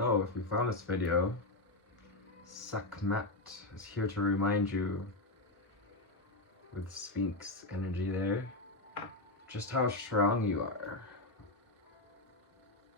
Hello, if you found this video, Sekhmet is here to remind you, with Sphinx energy there, just how strong you are.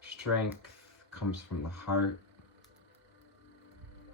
Strength comes from the heart.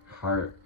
Heart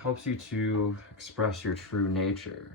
helps you to express your true nature.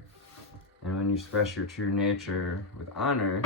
And when you express your true nature with honor,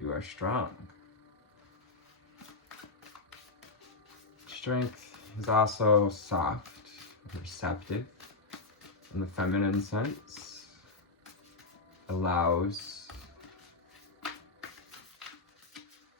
you are strong. Strength is also soft, receptive, in the feminine sense. Allows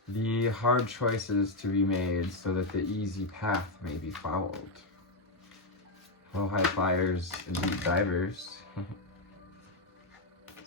the hard choices to be made so that the easy path may be followed. Hello, high flyers and deep divers. So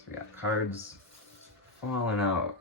we got cards falling out.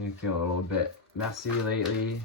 You feel a little bit messy lately.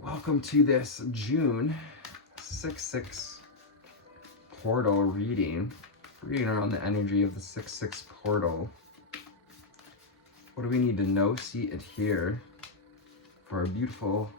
Welcome to this June 6/6 portal reading around the energy of the 6/6 portal. What do we need to know, see, adhere for our beautiful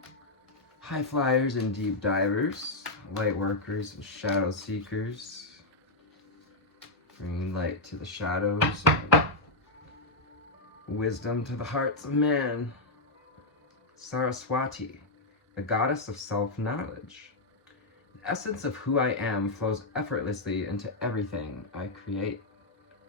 high flyers and deep divers, light workers and shadow seekers, bringing light to the shadows and wisdom to the hearts of man. Saraswati, the goddess of self-knowledge. The essence of who I am flows effortlessly into everything I create.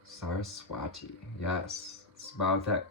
Saraswati, yes, it's about that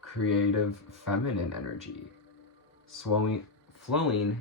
creative feminine energy, flowing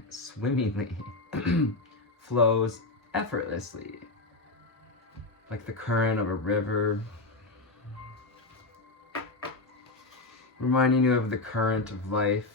swimmingly, flows effortlessly, like the current of a river, reminding you of the current of life.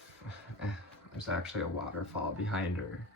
There's actually a waterfall behind her,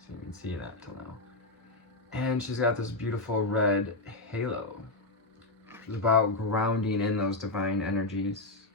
so you can see that till now. And she's got this beautiful red halo, which is about grounding in those divine energies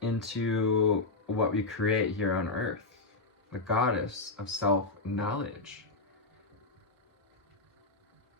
into what we create here on earth, the goddess of self-knowledge.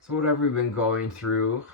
So whatever we've been going through,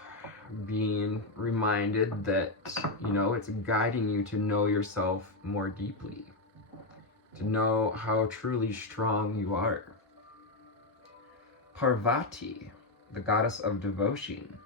being reminded that, it's guiding you to know yourself more deeply, to know how truly strong you are. Parvati, the goddess of devotion.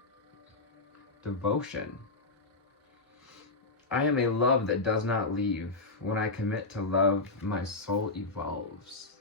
I am a love that does not leave. When I commit to love, my soul evolves.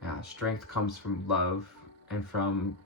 Yeah, strength comes from love and from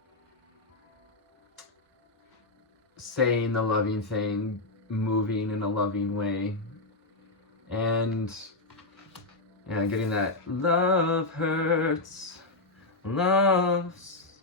saying the loving thing, moving in a loving way, and getting that love hurts, loves.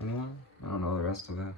Anyone? I don't know the rest of that.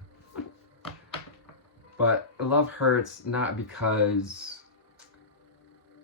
But love hurts not because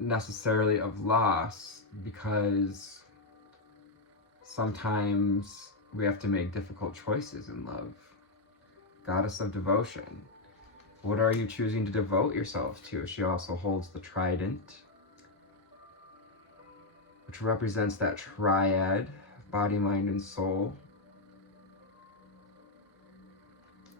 necessarily of loss, because sometimes we have to make difficult choices in love. Goddess of devotion. What are you choosing to devote yourself to? She also holds the trident, which represents that triad, body, mind, and soul.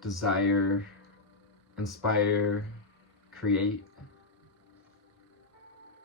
Desire, inspire, create.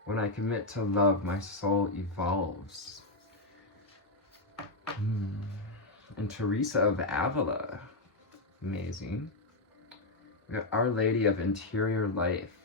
When I commit to love, my soul evolves. And Teresa of Avila, amazing. We got Our Lady of Interior Life.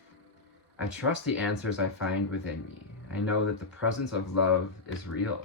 I trust the answers I find within me. I know that the presence of love is real.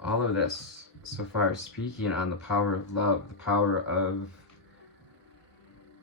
All of this so far speaking on the power of love, the power of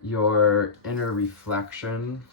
your inner reflection,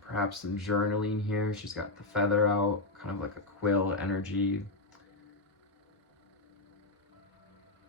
perhaps some journaling here. She's got the feather out, kind of like a quill energy.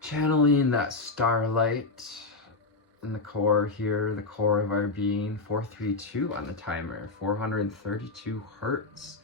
Channeling that starlight in the core here, the core of our being. 432 on the timer, 432 hertz,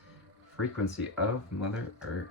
frequency of Mother Earth.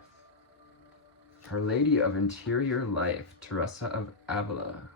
Our Lady of Interior Life, Teresa of Avila.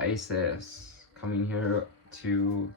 Isis, coming here to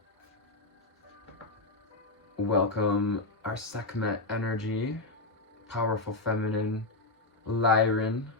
welcome our Sekhmet energy, powerful feminine, Lyran,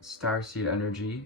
starseed energy.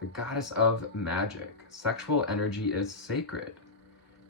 the goddess of magic. Sexual energy is sacred.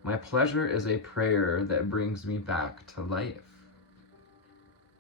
My pleasure is a prayer that brings me back to life.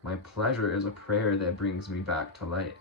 My pleasure is a prayer that brings me back to life.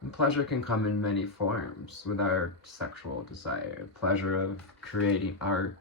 And pleasure can come in many forms with our sexual desire. Pleasure of creating art,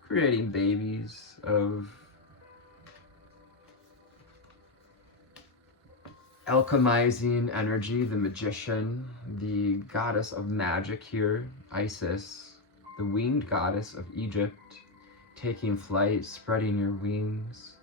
creating babies, of alchemizing energy, the magician, the goddess of magic here, Isis, the winged goddess of Egypt, taking flight, spreading your wings.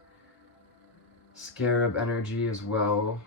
Scarab energy as well.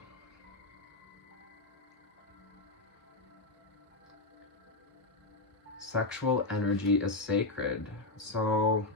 Sexual energy is sacred. So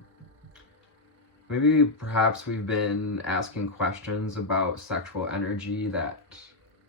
maybe perhaps we've been asking questions about sexual energy, that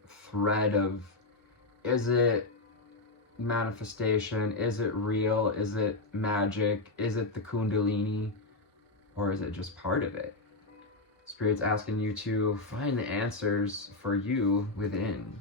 thread of, is it manifestation? Is it real? Is it magic? Is it the Kundalini? Or is it just part of it? Spirit's asking you to find the answers for you within.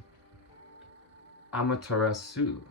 Amaterasu,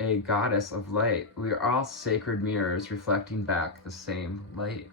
a goddess of light. We are all sacred mirrors reflecting back the same light.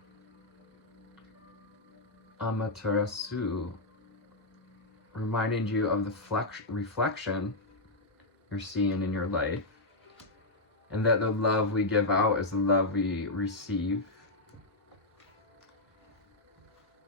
Amaterasu, reminding you of the reflection you're seeing in your life, and that the love we give out is the love we receive.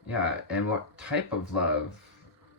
Yeah, and what type of love?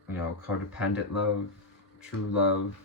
You know, codependent love, true love,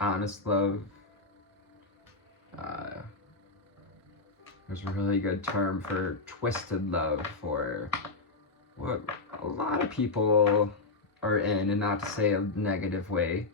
honest love. There's a really good term for twisted love, for what a lot of people are in, and not to say a negative way,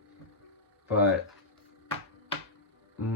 but you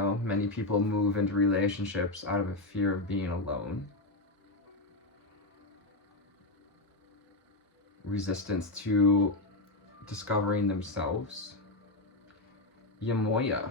know, many people move into relationships out of a fear of being alone. Resistance to discovering themselves. Yamoya,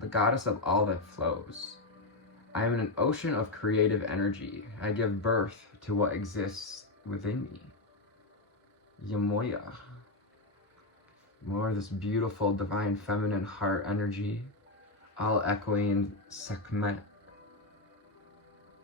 the goddess of all that flows. I am in an ocean of creative energy. I give birth to what exists within me. Yamoya. More of this beautiful divine feminine heart energy, all echoing Sekhmet.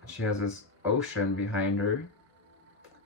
She has this ocean behind her,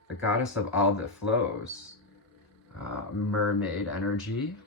the goddess of all that flows. Mermaid energy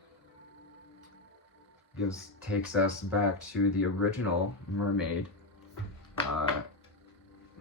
takes us back to the original mermaid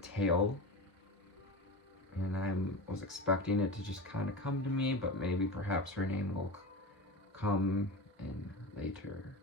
tale, and I was expecting it to just kind of come to me, but maybe perhaps her name will come in later.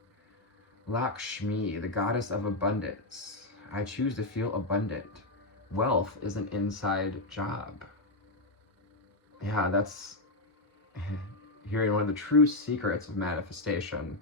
Lakshmi, the goddess of abundance. I choose to feel abundant. Wealth is an inside job. Yeah, that's hearing one of the true secrets of manifestation,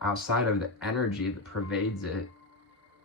outside of the energy that pervades it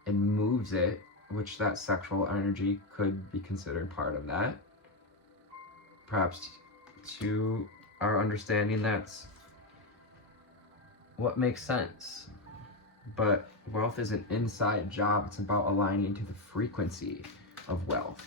and moves it, which that sexual energy could be considered part of that. Perhaps to our understanding, that's what makes sense. But wealth is an inside job. It's about aligning to the frequency of wealth.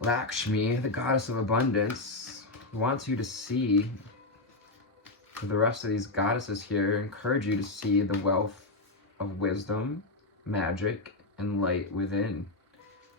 Lakshmi, the goddess of abundance, wants you to see, for the rest of these goddesses here, encourage you to see the wealth of wisdom, magic, and light within,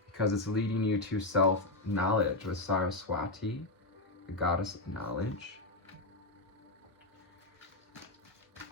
because it's leading you to self-knowledge with Saraswati, the goddess of knowledge.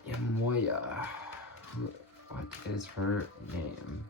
Yamoya, what is her name?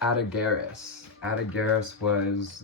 Adagaris. Adagaris was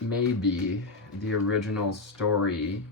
maybe the original story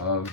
of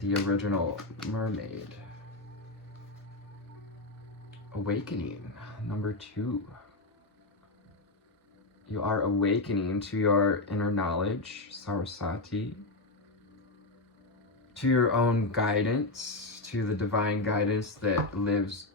the original mermaid. Awakening, number 2. You are awakening to your inner knowledge, Saraswati, to your own guidance, to the divine guidance that lives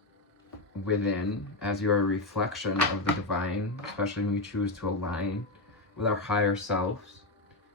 within, as you are a reflection of the divine, especially when we choose to align with our higher selves,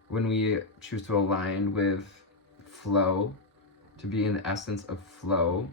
when we choose to align with flow, to be in the essence of flow,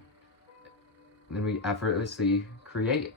then we effortlessly create.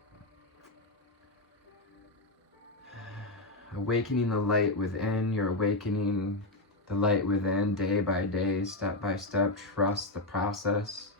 Awakening the light within, you're awakening the light within, day by day, step by step. Trust the process.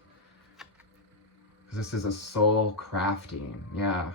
Because this is a soul crafting. Yeah,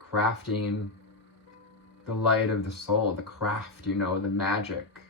crafting the light of the soul, the craft, you know, the magic.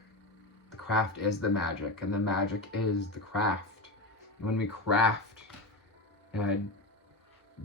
The craft is the magic, and the magic is the craft. When we craft, and I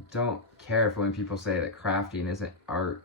don't care for when people say that crafting isn't art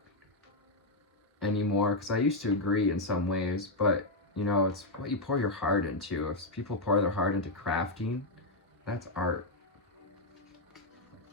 anymore, because I used to agree in some ways, but you know, it's what you pour your heart into. If people pour their heart into crafting, that's art.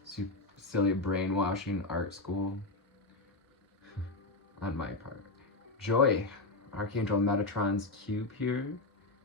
So silly brainwashing art school on my part. Joy, Archangel Metatron's cube here,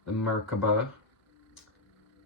the Merkaba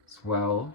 as well.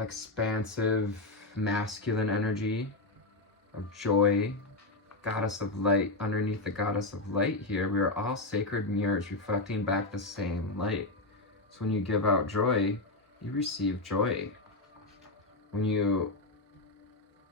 Expansive masculine energy of joy, goddess of light. Underneath the goddess of light here, we are all sacred mirrors reflecting back the same light. So when you give out joy, you receive joy. When you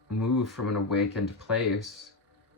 move from an awakened place,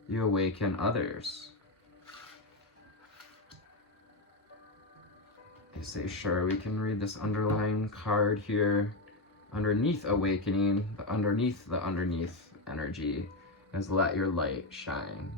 you awaken others. They say, sure, we can read this underlying card here. Underneath awakening, the underneath energy is let your light shine.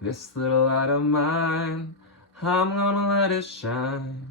This little light of mine, I'm gonna let it shine.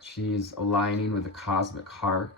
She's aligning with the cosmic heart,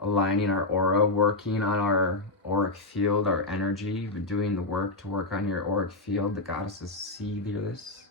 aligning our aura, working on our auric field, our energy, doing the work to work on your auric field. The goddesses see this.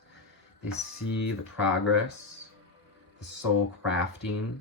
They see the progress, the soul crafting,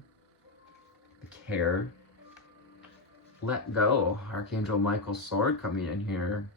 the care. Let go. Archangel Michael's sword coming in here.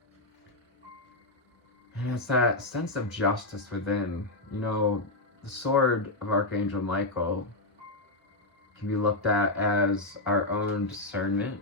And it's that sense of justice within. You know, the sword of Archangel Michael can be looked at as our own discernment,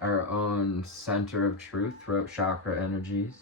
our own center of truth, throat chakra energies.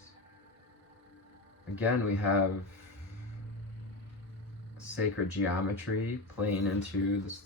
Again, we have sacred geometry playing into this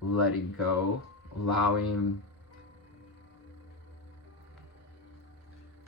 letting go, allowing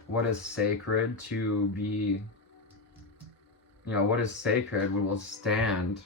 what is sacred to be, you know, what is sacred will stand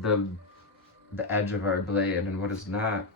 the edge of our blade, and what is not,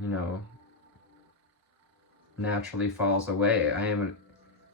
you know, naturally falls away. I am an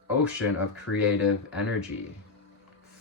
ocean of creative energy,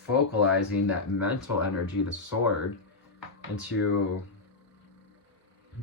focalizing that mental energy, the sword, into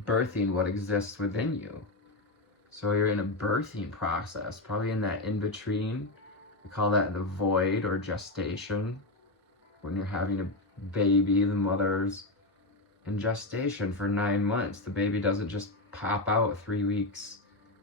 birthing what exists within you. So you're in a birthing process, probably in that in-between. We call that the void or gestation. When you're having a baby, the mother's in gestation for 9 months. The baby doesn't just pop out 3 weeks,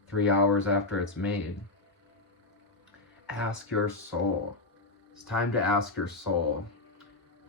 3 hours after it's made. Ask your soul. It's time to ask your soul.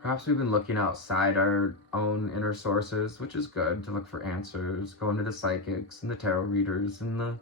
Perhaps we've been looking outside our own inner sources, which is good to look for answers, going to the psychics and the tarot readers and the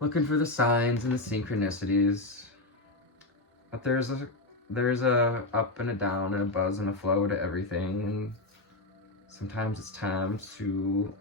looking for the signs and the synchronicities. But there's a up and a down and a buzz and a flow to everything, and sometimes it's time to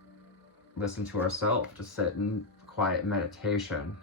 listen to ourselves, to sit in quiet meditation.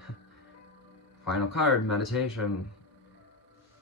Final card, meditation.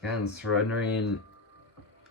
Again, surrendering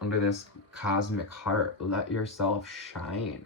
under this cosmic heart. Let yourself shine.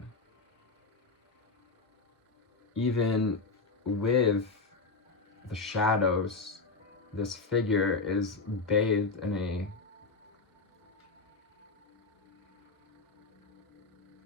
Even with the shadows, this figure is bathed in a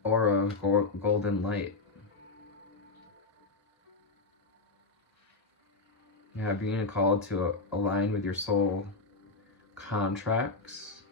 aura of golden light. Yeah, being called to align with your soul contracts,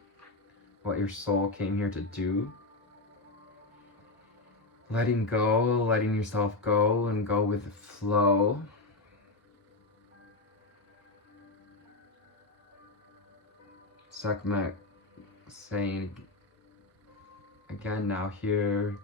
what your soul came here to do. Letting go, letting yourself go and go with the flow. Sekhmet saying again now here,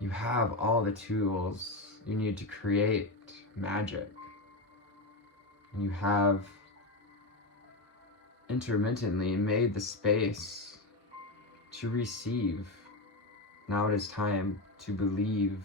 you have all the tools you need to create magic. And you have intermittently made the space to receive. Now it is time to believe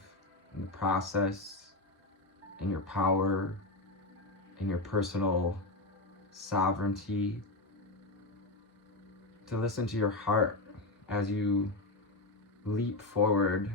in the process, in your power, in your personal sovereignty, to listen to your heart as you leap forward,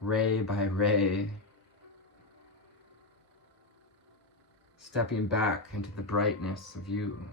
ray by ray, stepping back into the brightness of you.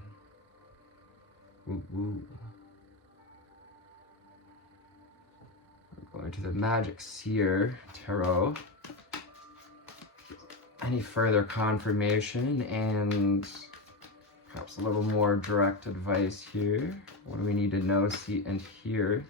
Ooh, ooh. We're going to the Magic Seer Tarot. Any further confirmation and perhaps a little more direct advice here? What do we need to know, see, and hear?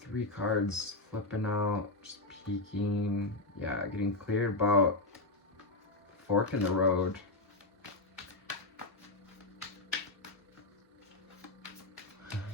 3 cards flipping out, just peeking. Yeah, getting clear about fork in the road.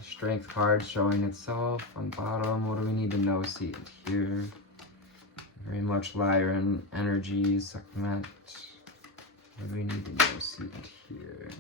Strength card showing itself on bottom. What do we need to know, see, and hear? Very much Lyran energy, Sekhmet. What do we need to know, see, and hear?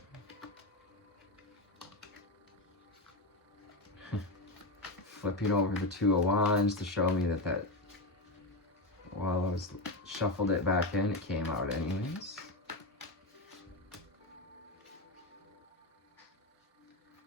Flipping over the 2 of Wands to show me that while I was shuffled it back in, it came out anyways.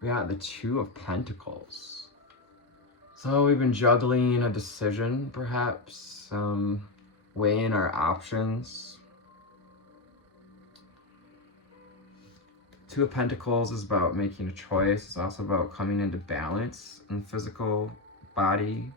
We got the 2 of Pentacles. So we've been juggling a decision, perhaps, weighing our options. 2 of Pentacles is about making a choice. It's also about coming into balance in physical body.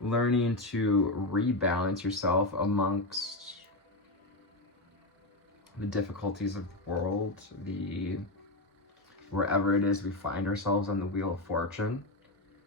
Learning to rebalance yourself amongst the difficulties of the world, wherever it is we find ourselves on the wheel of fortune.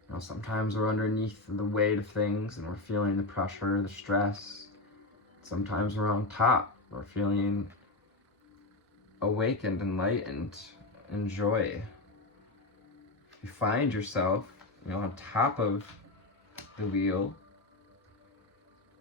You know, sometimes we're underneath the weight of things and we're feeling the pressure, the stress. Sometimes we're on top. We're feeling awakened, enlightened, and joy. If you find yourself, on top of the wheel,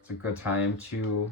it's a good time to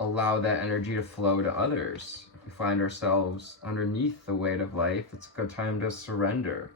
allow that energy to flow to others. If we find ourselves underneath the weight of life, it's a good time to surrender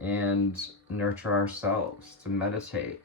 and nurture ourselves, to meditate,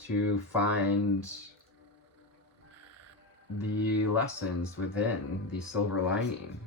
to find the lessons within, the silver lining,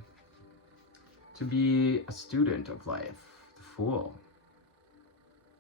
to be a student of life, the Fool.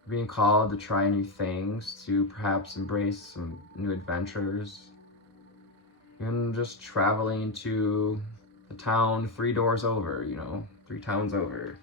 Being called to try new things, to perhaps embrace some new adventures, and just traveling to the town 3 doors over, 3 towns over.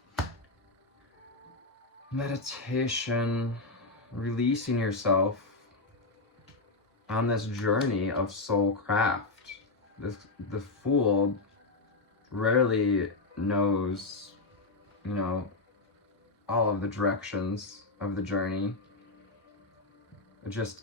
Meditation, releasing yourself on this journey of soul craft. The Fool rarely knows, all of the directions of the journey. It just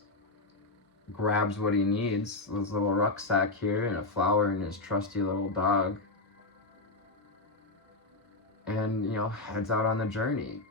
grabs what he needs, his little rucksack here and a flower and his trusty little dog, and heads out on the journey.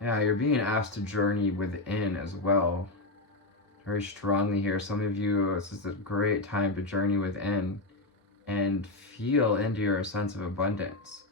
Yeah, you're being asked to journey within as well, very strongly here. Some of you, this is a great time to journey within and feel into your sense of abundance,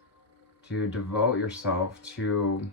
to devote yourself to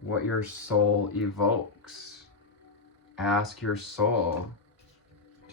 what your soul evokes. Ask your soul,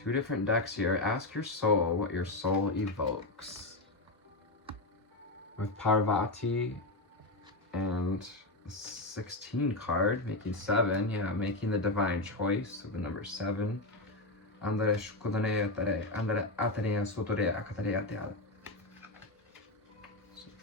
2 different decks here, ask your soul what your soul evokes. With Parvati and the 16 card, making 7, making the divine choice of the number 7.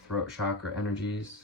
Throat chakra energies.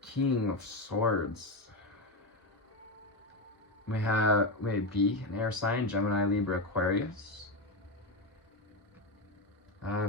King of Swords. May be an air sign, Gemini, Libra, Aquarius. I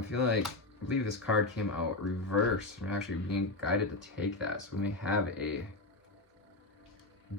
believe this card came out reversed. We're actually being guided to take that. So we may have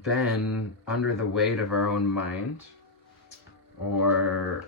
been under the weight of our own mind, or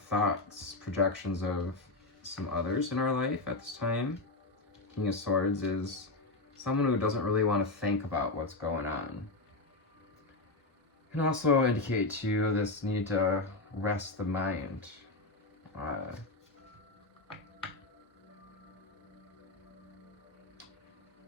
thoughts, projections of some others in our life at this time. King of Swords is someone who doesn't really want to think about what's going on. Can also indicate to you this need to rest the mind.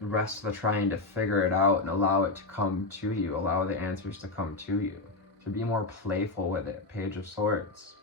rest the trying to figure it out and allow it to come to you, allow the answers to come to you, to be more playful with it. Page of Swords.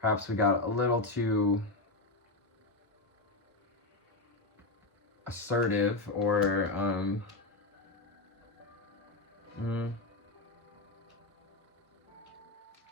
Perhaps we got a little too assertive, or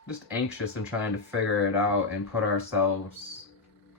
just anxious and trying to figure it out and put ourselves,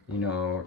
you know,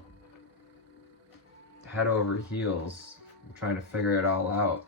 head over heels, trying to figure it all out.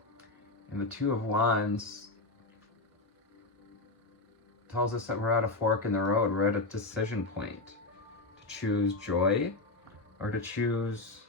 And the Two of Wands tells us that we're at a fork in the road. We're at a decision point to choose joy or to choose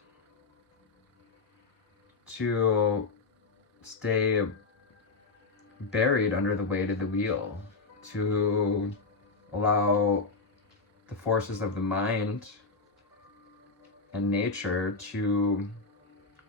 to stay buried under the weight of the wheel, to allow the forces of the mind and nature to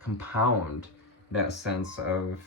compound that sense of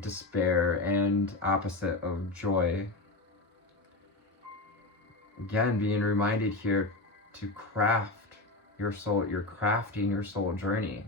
despair and opposite of joy. Again, being reminded here to craft your soul. You're crafting your soul journey.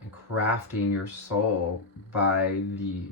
And crafting your soul by the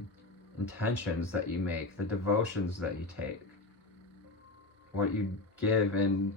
intentions that you make, the devotions that you take, what you give and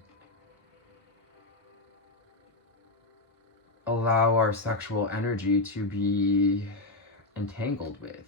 allow our sexual energy to be entangled with.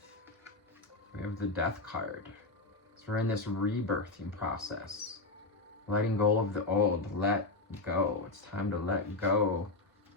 We have the Death card. So we're in this rebirthing process. Letting go of the old. Let go. It's time to let go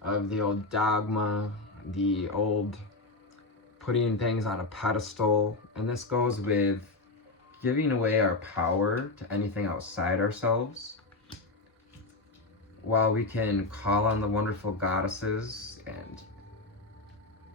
of the old dogma, the old putting things on a pedestal. And this goes with giving away our power to anything outside ourselves. While we can call on the wonderful goddesses and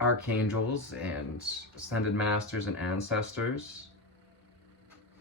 archangels and ascended masters and ancestors,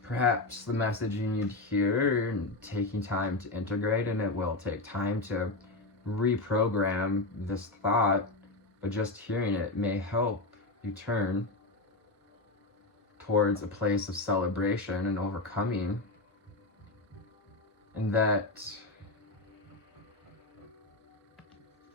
perhaps the message you need here and taking time to integrate, and it will take time to reprogram this thought, but just hearing it may help you turn towards a place of celebration and overcoming, and that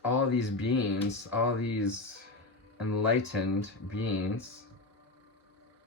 all these beings, all these enlightened beings,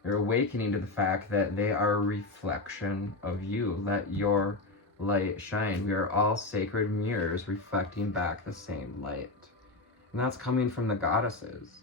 they're awakening to the fact that they are a reflection of you. Let your light shine. We are all sacred mirrors reflecting back the same light. And that's coming from the goddesses,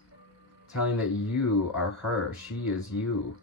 telling that you are her, she is you.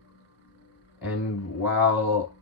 And while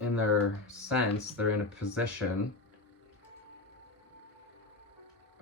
in their sense, they're in a position,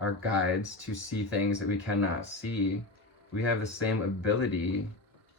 our guides, to see things that we cannot see, we have the same ability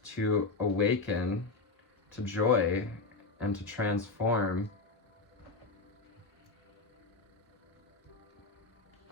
to awaken to joy and to transform,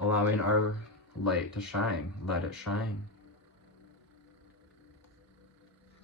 allowing our light to shine. Let it shine.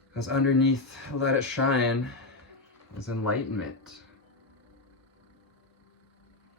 Because underneath let it shine is enlightenment.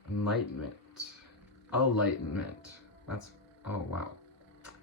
Enlightenment. Enlightenment. That's, oh wow.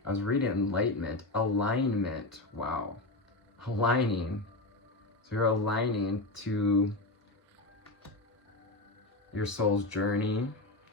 I was reading enlightenment. Alignment. Wow. Aligning. So you're aligning to your soul's journey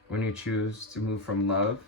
when you choose to move from love,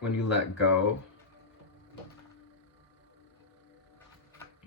when you let go.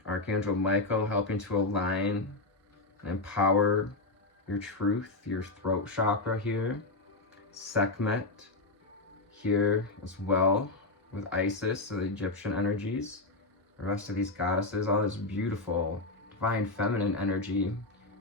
Archangel Michael helping to align and empower your truth, your throat chakra here. Sekhmet here as well with Isis, so the Egyptian energies. The rest of these goddesses, all this beautiful divine feminine energy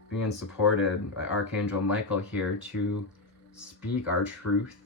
being supported by Archangel Michael here to speak our truth,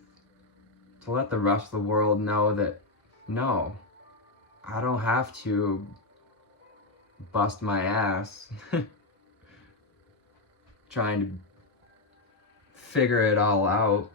to let the rest of the world know that, no, I don't have to bust my ass trying to figure it all out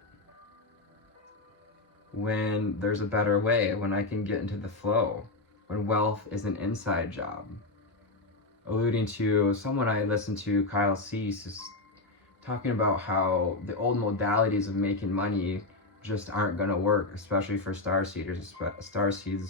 when there's a better way, when I can get into the flow, when wealth is an inside job. Alluding to someone I listened to, Kyle Cease, is talking about how the old modalities of making money just aren't going to work, especially for starseeders, starseeds,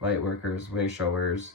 light workers, way showers,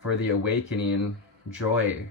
for the awakening joy,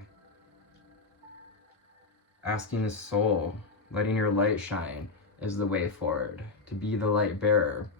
asking the soul, letting your light shine, is the way forward, to be the light bearer.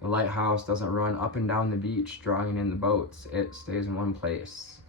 The lighthouse doesn't run up and down the beach drawing in the boats. It stays in one place,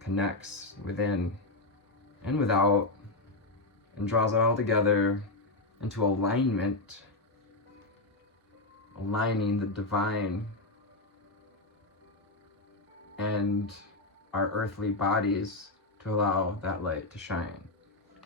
connects within and without, and draws it all together into alignment, aligning the divine and our earthly bodies to allow that light to shine.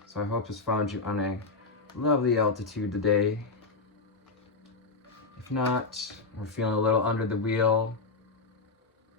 So I hope this found you on a lovely altitude today. If not, we're feeling a little under the wheel,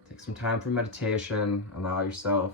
take some time for meditation, allow yourself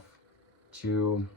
to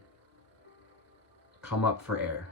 come up for air.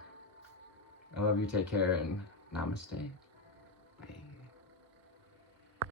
I love you, take care, and namaste.